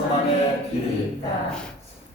말씀 안에 길이 있다.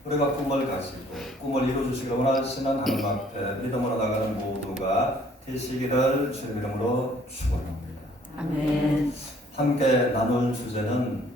우리가 꿈을 가지고 꿈을 이루어주시기를 원하시는 하나님 앞에 믿음으로 나가는 모두가 되시기를 주님 이름으로 축원합니다. 아멘. 함께 나눌 주제는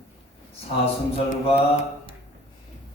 사순절과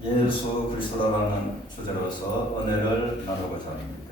예수 그리스도라는 주제로서 은혜를 나누고자 합니다.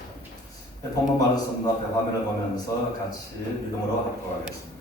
본문 말씀 앞에 화면을 보면서 같이 믿음으로 합독하겠습니다.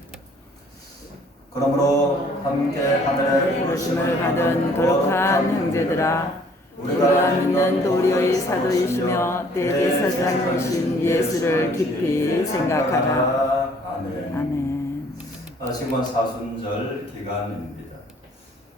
그러므로 함께 하늘의 부르심을 받은 거룩한 형제들아, 우리가 믿는 도리의 사도이시며 때에 서지 않으신 예수를 깊이 생각하라. 아멘. 아멘. 지금은 사순절 기간입니다.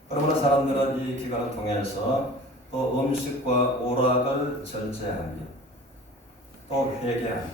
그러므로 사람들은 이 기간을 통해서 또 음식과 오락을 절제하며 또 회개하며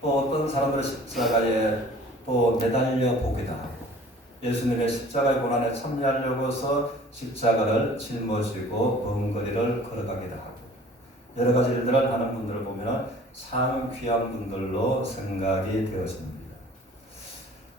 또 어떤 사람들의 십자가에 또 매달려 보기도 하고 예수님의 십자가의 고난에 참여하려고서 십자가를 짊어지고 먼 거리를 걸어가기도 하고 여러 가지 일들을 하는 분들을 보면 참 귀한 분들로 생각이 되어집니다.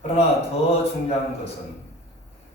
그러나 더 중요한 것은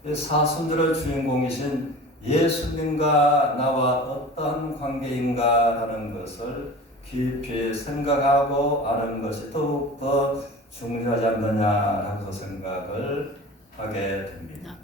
이 사순절의 주인공이신 예수님과 나와 어떤 관계인가 하는 것을 깊이 생각하고 아는 것이 더욱더 중요하지 않느냐라고 생각을 하게 됩니다.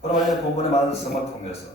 그러면 본문의 말씀을 통해서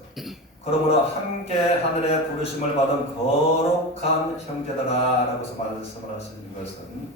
그러므로 함께 하늘의 부르심을 받은 거룩한 형제들아라고서 말씀을 하시는 것은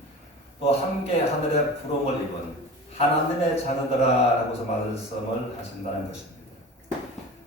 또 함께 하늘의 부름을 입은 하나님의 자녀들아라고서 말씀을 하신다는 것입니다.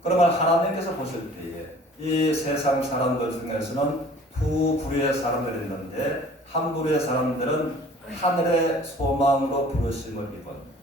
그러면 하나님께서 보실 때에 이 세상 사람들 중에서는 두 부류의 사람들이 있는데 한 부류의 사람들은 하늘의 소망으로 부르심을 입은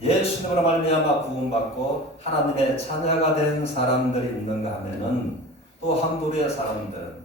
예수님으로 말미암아 구원받고 하나님의 자녀가 된 사람들이 있는가 하면은 또 한 부류의 사람들은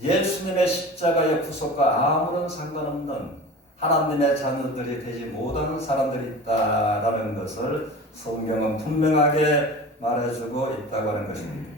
예수님의 십자가의 구속과 아무런 상관없는 하나님의 자녀들이 되지 못하는 사람들이 있다라는 것을 성경은 분명하게 말해주고 있다고 하는 것입니다.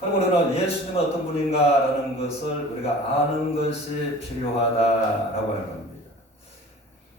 그럼 우리는 예수님은 어떤 분인가라는 것을 우리가 아는 것이 필요하다라고 하는 겁니다.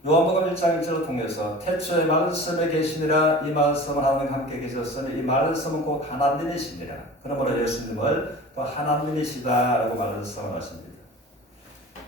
요한복음 1장 1절을 통해서 태초에 말씀에 계시니라 이 말씀을 하나님과 함께 계셨으니 이 말씀은 곧 하나님이시니라. 그러므로 예수님을 또 하나님이시다라고 말씀을 하십니다.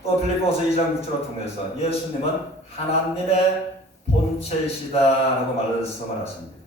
또 빌립보서 2장 6절을 통해서 예수님은 하나님의 본체이시다라고 말씀을 하십니다.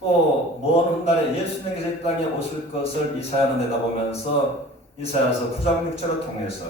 또 먼 훗날에 예수님께서 이 땅에 오실 것을 이사야는 내다보면서 이사야서 9장 6절을 통해서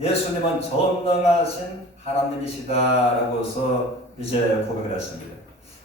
예수님은 전능하신 하나님이시다라고서 이제 고백을 했습니다.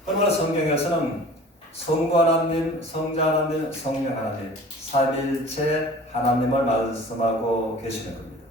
그러나 성경에서는 성부 하나님, 성자 하나님, 성령 하나님, 삼위일체 하나님을 말씀하고 계시는 겁니다.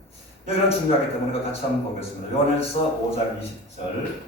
여기는 중요하기 때문에 같이 한번 보겠습니다. 요한일서 5장 20절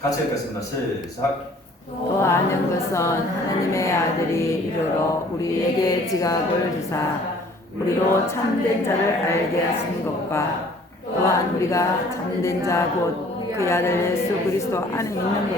같이 읽겠습니다. 시작. 또 아는 것은 하나님의 아들이 이르러 우리에게 지각을 주사 우리로 참된 자를 알게 하신 것과 또한 우리가 참된 자 곧 그의 아들 예수 그리스도 안에 있는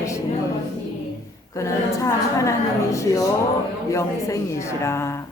것이니 그는 참 하나님이시요 영생이시라.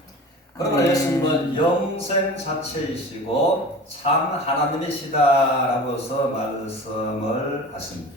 그러므로 예수님은 영생 자체이시고 참 하나님이시다라고서 말씀을 하십니다.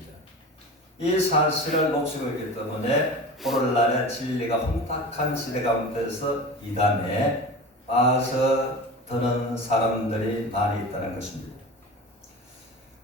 이 사실을 놓치고 있기 때문에 오늘날의 진리가 혼탁한 시대 가운데서 이단에 빠져드는 사람들이 많이 있다는 것입니다.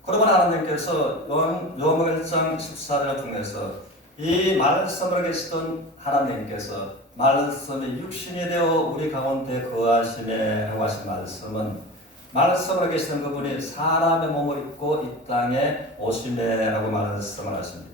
그러면 하나님께서 요한복음 1장 14절을 통해서 이 말씀을 계시던 하나님께서 말씀이 육신이 되어 우리 가운데 거하시네 라고 하신 말씀은 말씀으로 계시는 그분이 사람의 몸을 입고 이 땅에 오시네 라고 말씀을 하십니다.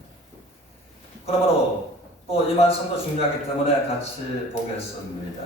그러므로 또 이 말씀도 중요하기 때문에 같이 보겠습니다.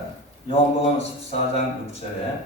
요한복음 14장 6절에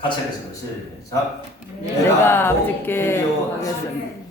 같이 읽겠습니다. 시작. 내가 아버지께 구하겠습니다.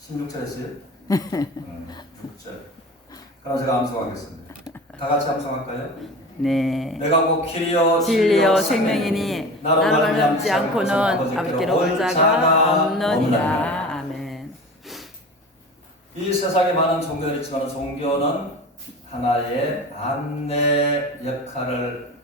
16절 했어요? 6절. 그럼 제가 암송하겠습니다. 다 같이 암송할까요? 네. 내가 곧 길이요 진리요 생명이니 나로 말미암지 않고는 아버지께로 올 자가 없느니라. 아멘. 이 세상에 많은 종교들이 있지만 종교는 하나의 안내 역할을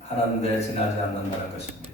하는데 지나지 않는다는 것입니다.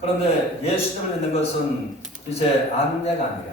그런데 예수님을 믿는 것은 이제 안내가 아니라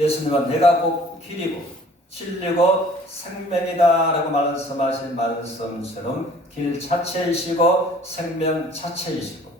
예수님은 내가 곧 길이고 진리고 생명이다 라고 말씀하신 말씀처럼 길 자체이시고 생명 자체이시고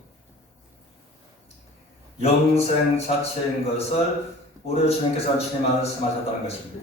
영생 자체인 것을 우리 주님께서 친히 말씀하셨다는 것입니다.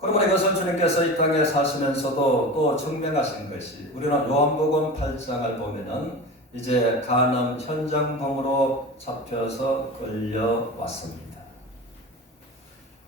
그러므로 이것을 주님께서 이 땅에 사시면서도 또 증명하신 것이 우리는 요한복음 8장을 보면은 이제 간암 현장범으로 잡혀서 끌려왔습니다.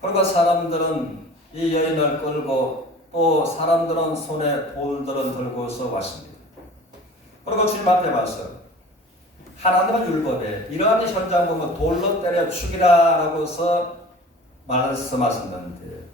그러니까 사람들은 이 여인을 끌고 또 사람들은 손에 돌들을 들고서 왔습니다. 그리고 주님 앞에 와서 하나님의 율법에 이러한 현장범을 돌로 때려 죽이라라고서 말씀하셨는데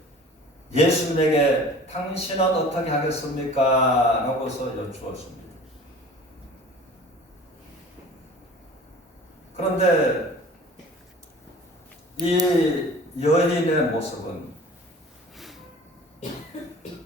예수님에게 당신은 어떻게 하겠습니까? 라고서 여쭈었습니다. 그런데 이 여인의 모습은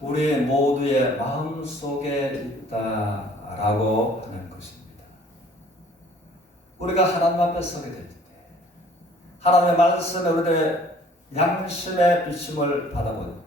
우리 모두의 마음속에 있다라고 하는 것입니다. 우리가 하나님 앞에 서게 될 때 하나님의 말씀에 우리의 양심의 비침을 받아볼 때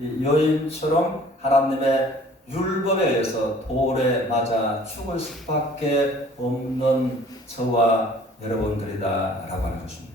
이 여인처럼 하나님의 율법에 의해서 돌에 맞아 죽을 수밖에 없는 저와 여러분들이다 라고 하는 것입니다.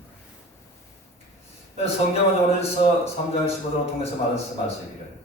성경은 요한일서 3장 15절을 통해서 말씀하시기를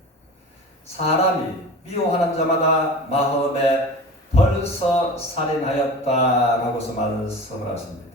사람이 미워하는 자마다 마음에 벌써 살인하였다 라고서 말씀을 하십니다.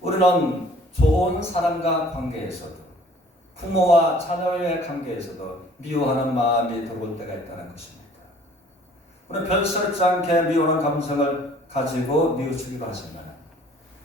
우리는 좋은 사람과 관계에서도 부모와 자녀의 관계에서도 미워하는 마음이 들어올 때가 있다는 것입니다. 우리는 별스럽지 않게 미워하는 감성을 가지고 뉘우치기도 하지만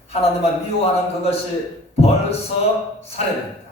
하나님을 미워하는 그것이 벌써 살해된다.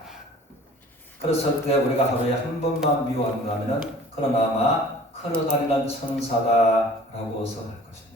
그랬을 때 우리가 하루에 한 번만 미워한다면 그는 아마 걸어다니는 천사다라고서 할 것입니다.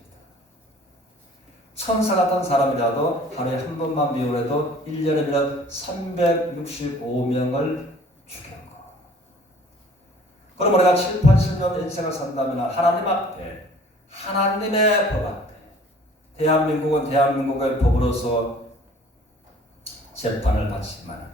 천사 같은 사람이라도 하루에 한 번만 미워해도 1년이면 365명을 죽이는 거. 그럼 우리가 7, 80년 인생을 산다면 하나님 앞에 하나님의 법 앞에 대한민국은 대한민국의 법으로서 재판을 받지만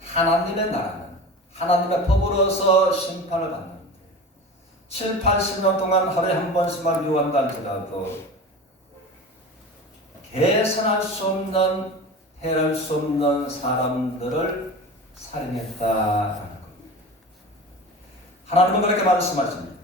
하나님의 나라는 하나님의 법으로서 심판을 받는데 7, 80년 동안 하루에 한 번씩만 미워한다 할지라도 개선할 수 없는 해할 수 없는 사람들을 살인했다라는 겁니다. 하나님은 그렇게 말씀하십니다.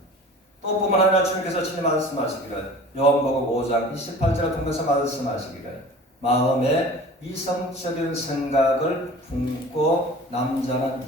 또 뿐만 아니라 주님께서 친히 말씀하시기를 요한복음 5장 28절을 통해서 말씀하시기를 마음에 이성적인 생각을 품고 남자는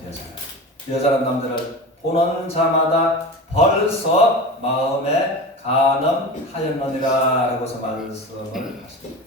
여자는 남자를 보는 자마다 벌써 마음에 간음하였느니라 라고서 말씀을 하십니다.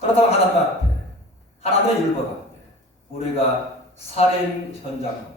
그렇다고 하나님 앞에 하나님의 율법 앞에 우리가 살인 현장범과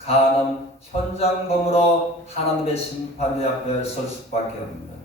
간음 현장범으로 하나님의 심판 앞에 설 수밖에 없는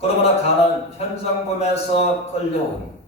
그러므로 간음 현장범에서 끌려온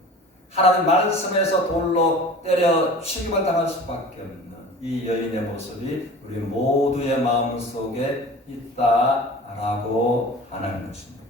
하나님 말씀에서 돌로 때려 죽임을 당할 수밖에 없는 이 여인의 모습이 우리 모두의 마음속에 있다라고 하는 것입니다.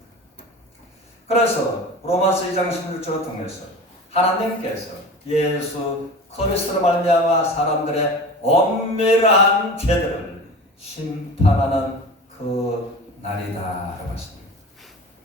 그래서 로마서 2장 16절을 통해서 하나님께서 예수 그리스도로 말미암아 사람들의 엄밀한 죄들을 심판하는 그 날이다라고 하십니다.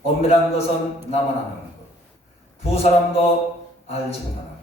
엄밀한 것은 나만 아는 것, 두 사람도 알지 못하는 것.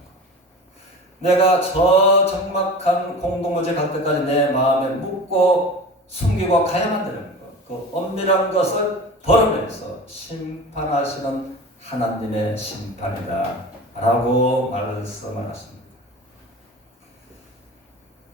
내가 저 적막한 공동묘지에 갈 때까지 내 마음에 묻고 숨기고 가야만 되는 것. 그 엄밀한 것을 벌어내서 심판하시는 하나님의 심판이다 라고 말씀을 하십니다.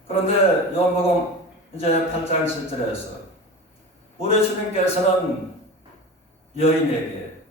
그런데 요한복음 이제 8장 7절에서 우리 주님께서는 여인에게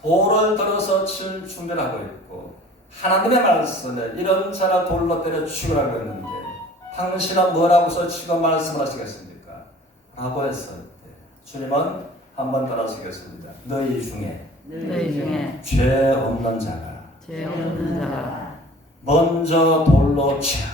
돌을 들어서 칠 준비를 하고 있고 하나님의 말씀에 이런 자를 돌로 때려 죽으라고 했는데 당신은 뭐라고서 치고 말씀을 하시겠습니까? 라고 했을 때 주님은 한번 따라하시겠습니다. 너희 중에 죄 없는 자가 먼저 돌로 치라.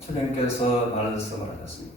주님께서 말씀을 하셨습니다.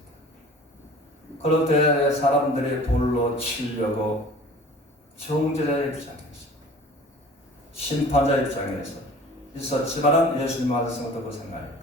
그럴 때 사람들이 돌로 치려고 정죄자의 입장에서 심판자 입장에서 있었지만은 예수님 말씀을 듣고 생각하니까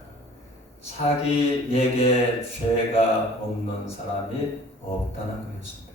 자기에게 죄가 없는 사람이 없다는 것입니다.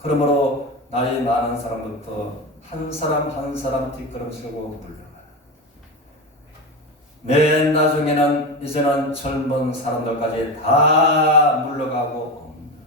그러므로 나이 많은 사람부터 한 사람 한 사람 뒷걸음치고 물러가요. 맨 나중에는 이제는 젊은 사람들까지 다 물러가고 옵니다.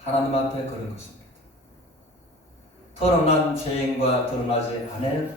하나님 앞에 그런 것입니다. 드러난 죄인과 드러나지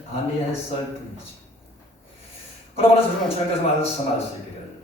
아니했을 뿐이지. 그러므로 주님께서 말씀하시기를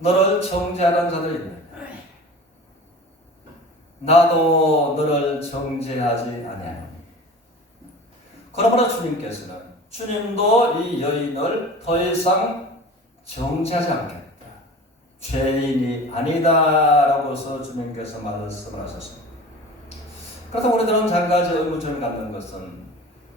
너를 정죄하는 자들이 있느냐? 나도 너를 정죄하지 아니하노니. 그러므로 주님도 이 여인을 더 이상 정죄하지 않겠다. 죄인이 아니다라고서 주님께서 말씀하셨습니다. 그렇다고 우리들은 한 가지 의문점을 갖는 것은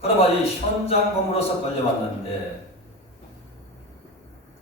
그러면 이 현장 검으로서 끌려왔는데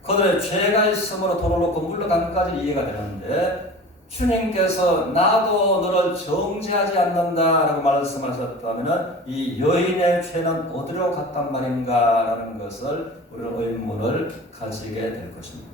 그들의 죄가 있으므로 돌을 놓고 물러간까지 이해가 되는데 주님께서 나도 너를 정죄하지 않는다라고 말씀하셨다면 이 여인의 죄는 어디로 갔단 말인가라는 것을 우리는 의문을 가지게 될 것입니다.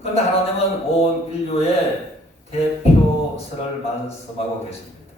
그런데 하나님은 온 인류의 대표설을 말씀하고 계십니다.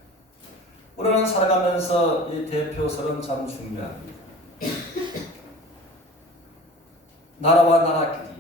우리는 살아가면서 이 대표설은 참 중요합니다. 나라와 나라끼리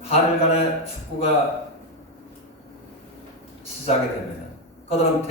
한일 간의 축구가 시작이 되면 그들은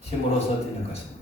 대표팀으로서 뛰는 것입니다.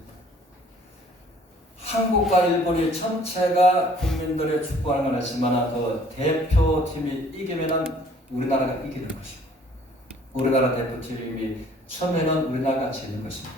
한국과 일본이 전체가 국민들의 축구하는 건 하지만 그 대표팀이 이기면 우리나라가 이기는 것이고 우리나라 대표팀이 처음에는 우리나라가 지는 것입니다.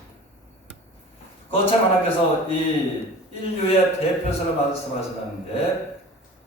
그것처럼 하나님께서 이 인류의 대표설을 말씀하시는데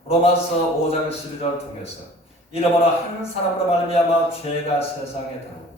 로마서 5장 12절을 통해서 이러므로 한 사람으로 말미암아 죄가 세상에 들어오고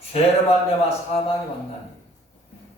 죄로 말미암아 사망이 왔나니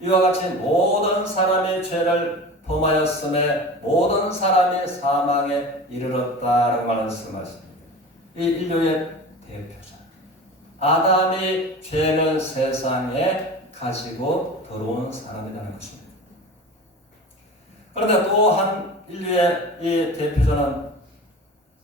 이와 같이 모든 사람이 죄를 범하였음에 모든 사람이 사망에 이르렀다라고 말씀하십니다. 이 인류의 대표자 아담이 죄를 세상에 가지고 들어온 사람이라는 것입니다. 그런데 또한 인류의 이 대표자는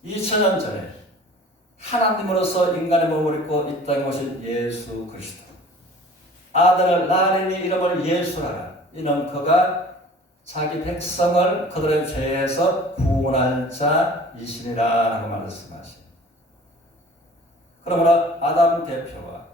2000년 전에 하나님으로서 인간의 몸을 입고 있던 것이 예수 그리스도. 아들을 낳으니 이름을 예수라라. 이는 그가 자기 백성을 그들의 죄에서 구원할 자이시니라 라고 말씀하십니다. 그러므로 아담 대표와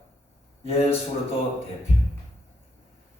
예수 그리스도 대표.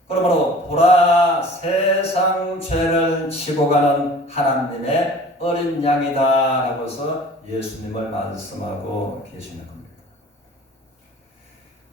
그러므로 보라 세상 죄를 지고 가는 하나님의 어린 양이다 라고서 예수님을 말씀하고 계시는 겁니다.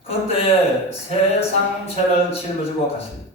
그때 세상 죄를 짊어지고 가실 때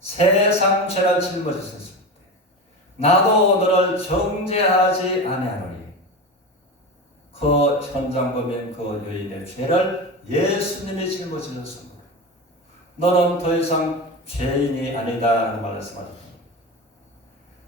세상 죄를 짊어지셨을 때 나도 너를 정죄하지 아니하노니 그 현장 보면 그 여인의 죄를 예수님이 짊어지셨습니다. 너는 더 이상 죄인이 아니다 라고 말씀하셨습니다.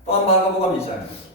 또한 마가복음 2장입니다.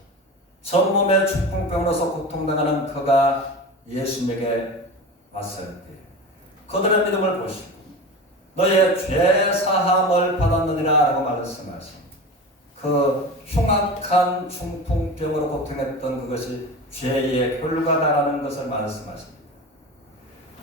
전몸의 축풍병으로서 고통당하는 그가 예수님에게 왔을 때 그들의 믿음을 보시고 너의 죄 사함을 받았느니라 라고 말씀하신 그 흉악한 중풍병으로 고통했던 그것이 죄의 결과다라는 것을 말씀하십니다.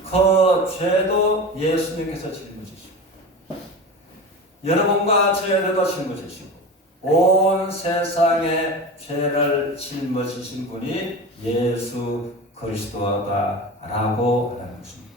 그 죄도 예수님께서 짊어지시고 여러분과 저의 죄도 짊어지시고 온 세상의 죄를 짊어지신 분이 예수 그리스도다라고 하는 것입니다.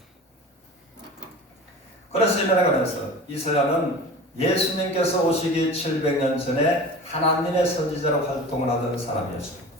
그래서 이 면에서 이사야는 예수님께서 오시기 700년 전에 하나님의 선지자로 활동을 하던 사람이었습니다.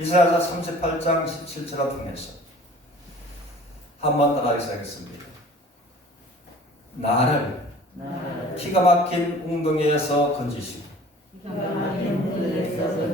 이사야서 38장 17절을 통해서 한번 따라하기 시작했습니다. 나를 기가 막힌 웅덩이에서 건지시고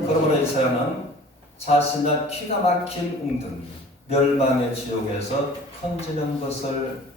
그러므로 이사야는 자신의 기가 막힌 웅덩이 멸망의 지옥에서 건지는 것을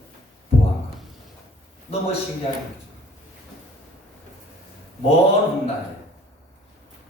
보한 겁니다. 너무 신기한 거죠. 먼 훗날에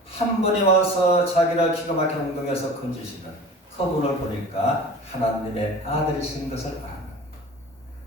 한 분이 와서 자기를 기가 막힌 웅덩이에서 건지시는 그분을 보니까 하나님의 아들이신 것을 아는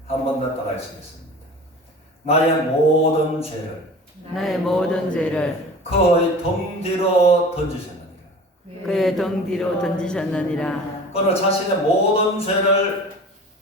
한 번 더 따라하시겠습니다. 나의 모든 죄를 그의 등 뒤로 던지셨느니라. 그의 등 뒤로 던지셨느니라. 그는 자신의 모든 죄를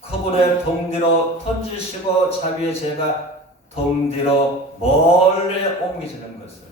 그분의 등 뒤로 던지시고 자기의 죄가 등 뒤로 멀리 옮기시는 것을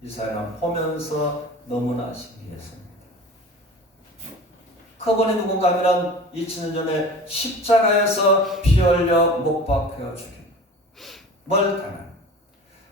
이사야는 보면서 너무나 신기했습니다. 그분이 누군가 하면 2000년 전에 십자가에서 피 흘려 못 박혀 죽인 멀당한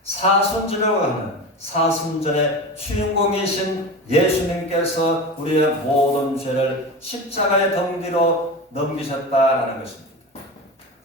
사순절이라고 하는 사순절의 주인공이신 예수님께서 우리의 모든 죄를 십자가의 등 뒤로 넘기셨다라는 것입니다.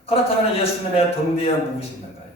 그렇다면 예수님의 등 뒤에 무엇이 있는가요?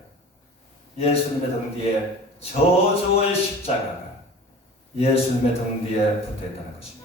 예수님의 등 뒤에 저주의 십자가가 예수님의 등 뒤에 붙어있다는 것입니다.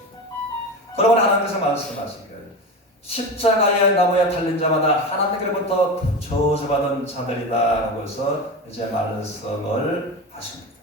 그러므로 하나님께서 말씀하시기를 십자가의 나무에 달린 자마다 하나님께로부터 저주받은 자들이다 라고 해서 이제 말씀을 하십니다.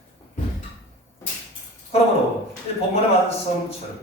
그러므로 이 본문의 말씀처럼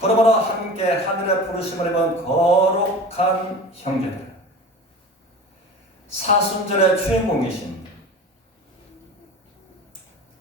그러므로 함께 하늘의 부르심을 입은 거룩한 형제들 사순절의 주인공이신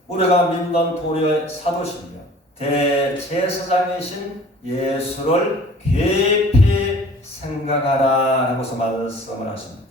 우리가 믿는 도리의 사도시며 대제사장이신 예수를 깊이 생각하라 라고서 말씀을 하십니다.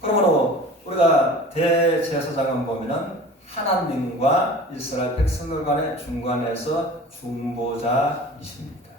그러므로 우리가 대제사장은 보면은 하나님과 이스라엘 백성들 간의 중간에서 중보자이십니다.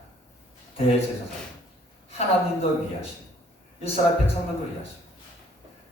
대제사장 하나님도 위하시고 이스라엘 백성들도 위하시고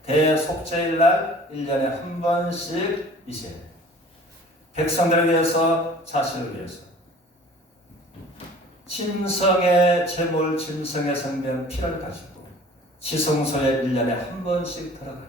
대속죄일날 1년에 한 번씩 이제 백성들을 위해서 자신을 위해서 짐승의 제물 짐승의 생명 피를 가지고 지성소에 1년에 한 번씩 들어가는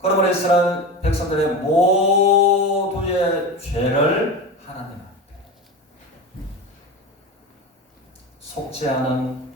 그러므로 이스라엘 백성들의 모두의 죄를 하나님 앞에 속죄하는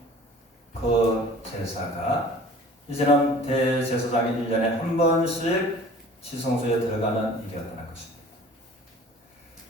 그 제사가 이제는 대제사장이 1년에 한 번씩 지성소에 들어가는 일이었다는 것입니다.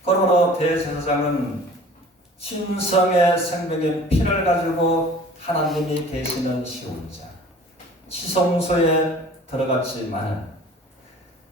그러므로 대제사장은 짐승의 생명의 피를 가지고 하나님이 계시는 시온자 지성소에 들어갔지만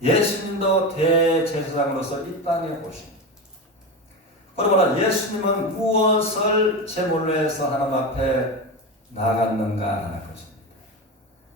예수님도 대제사장으로서 이 땅에 오신 그러므로 예수님은 무엇을 제물로 해서 하나님 앞에 나갔는가 하는 것입니다.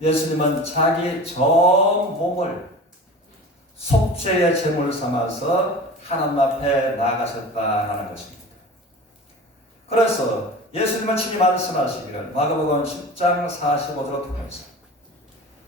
예수님은 자기 전 몸을 속죄의 제물 삼아서 하나님 앞에 나가셨다는 것입니다. 그래서 예수님은 친히 말씀하시기를 마가복음 10장 45절을 통해서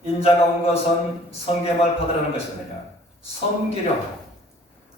인자가 온 것은 성경을 받으라는 것이 아니라 섬기려 하고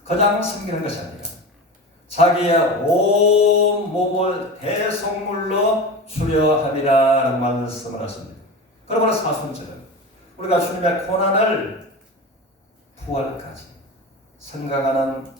그냥 섬기는 것이 아니라 자기의 온 몸을 대속물로 주려 함이라는 말씀을 하십니다. 그러므로 사순절은 우리가 주님의 고난을 부활까지 생각하는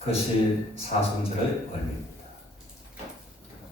것이 사순절의 원리입니다.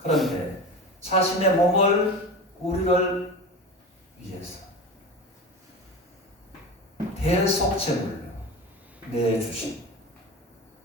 그런데 자신의 몸을 우리를 위해서 대속제물로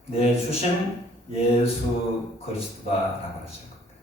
내주신 예수 그리스도다라고 하신 겁니다.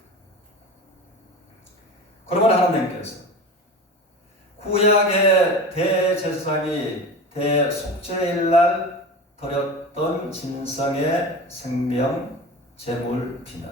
그러면 하나님께서 구약의 대제사장이 대속죄일날 드렸던 짐승의 생명 제물 피는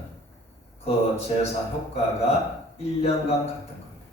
그 제사 효과가 1년간 갔던 겁니다.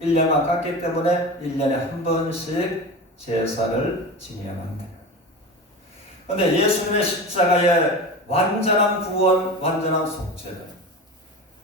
1년간 갔기 때문에 1년에 한 번씩 제사를 지내야만 돼요. 그런데 예수님의 십자가의 완전한 구원, 완전한 속죄는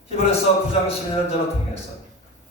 히브리서 9장 11절을 통해서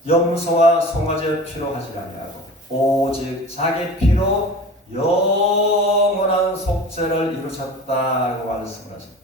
염소와 송아지의 피로 하지 아니하고 오직 자기 피로 영원한 속죄를 이루셨다고 말씀을 하십니다.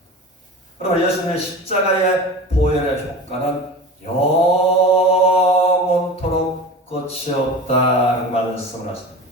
그러면 예수님의 십자가의 보혈의 효과는 영원토록 끝이 없다는 말씀을 하십니다.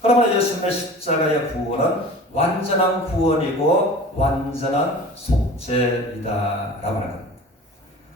그러면 예수님의 십자가의 구원은 완전한 구원이고 완전한 속죄이다라고 하는 겁니다.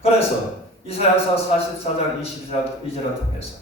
그래서 이사야서 44장 22절을 통해서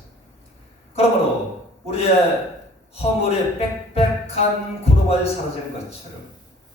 그러므로 우리의 허물이 빽빽한 구름에 사라진 것처럼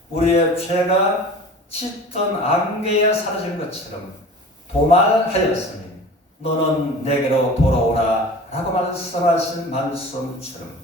우리의 죄가 짙은 안개에 사라진 것처럼 도말하였으니 너는 내게로 돌아오라 라고 말씀하신 말씀처럼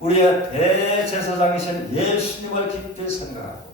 우리의 대제사장이신 예수님을 깊이 생각하고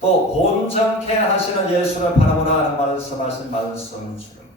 또 온전케 하시는 예수를 바라보라 하는 말씀하신 말씀처럼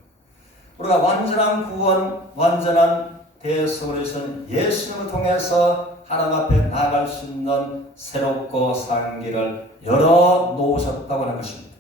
우리가 완전한 구원, 완전한 대속이신 예수님을 통해서 하나님 앞에 나아갈 수 있는 새롭고 산 길을 열어놓으셨다고 하는 것입니다.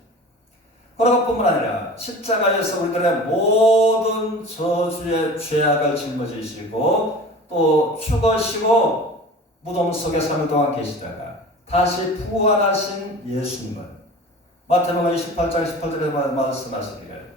그런 것뿐만 아니라 십자가에서 우리들의 모든 저주의 죄악을 짊어지시고 또 죽으시고 무덤 속에 3일 동안 계시다가 다시 부활하신 예수님을 마태복음 28장 18절에 말씀하시기를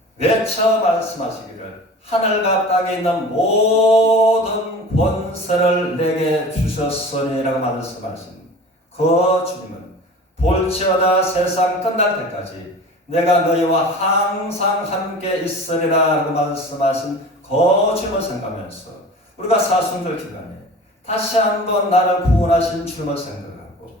외쳐 말씀하시기를 하늘과 땅에 있는 모든 권세를 내게 주셨으니라고 말씀하신 그 주님은 볼지어다 세상 끝날 때까지 내가 너희와 항상 함께 있으리라 라고 말씀하신 그 주님을 생각하면서 우리가 사순절 기간에 다시 한번 나를 구원하신 주님을 생각하고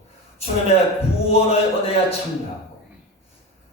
주님의 구원의 은혜에 참여하고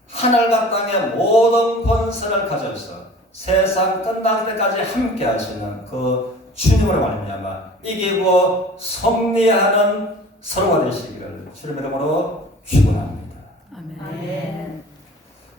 하늘과 땅의 모든 권세를 가져서 세상 끝날 때까지 함께 하시는 그 주님으로 말미암아 이기고 승리하는 서로가 되시기를 주님의 이름으로 축원합니다. 아멘.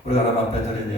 우리가 하나님 앞에 드리는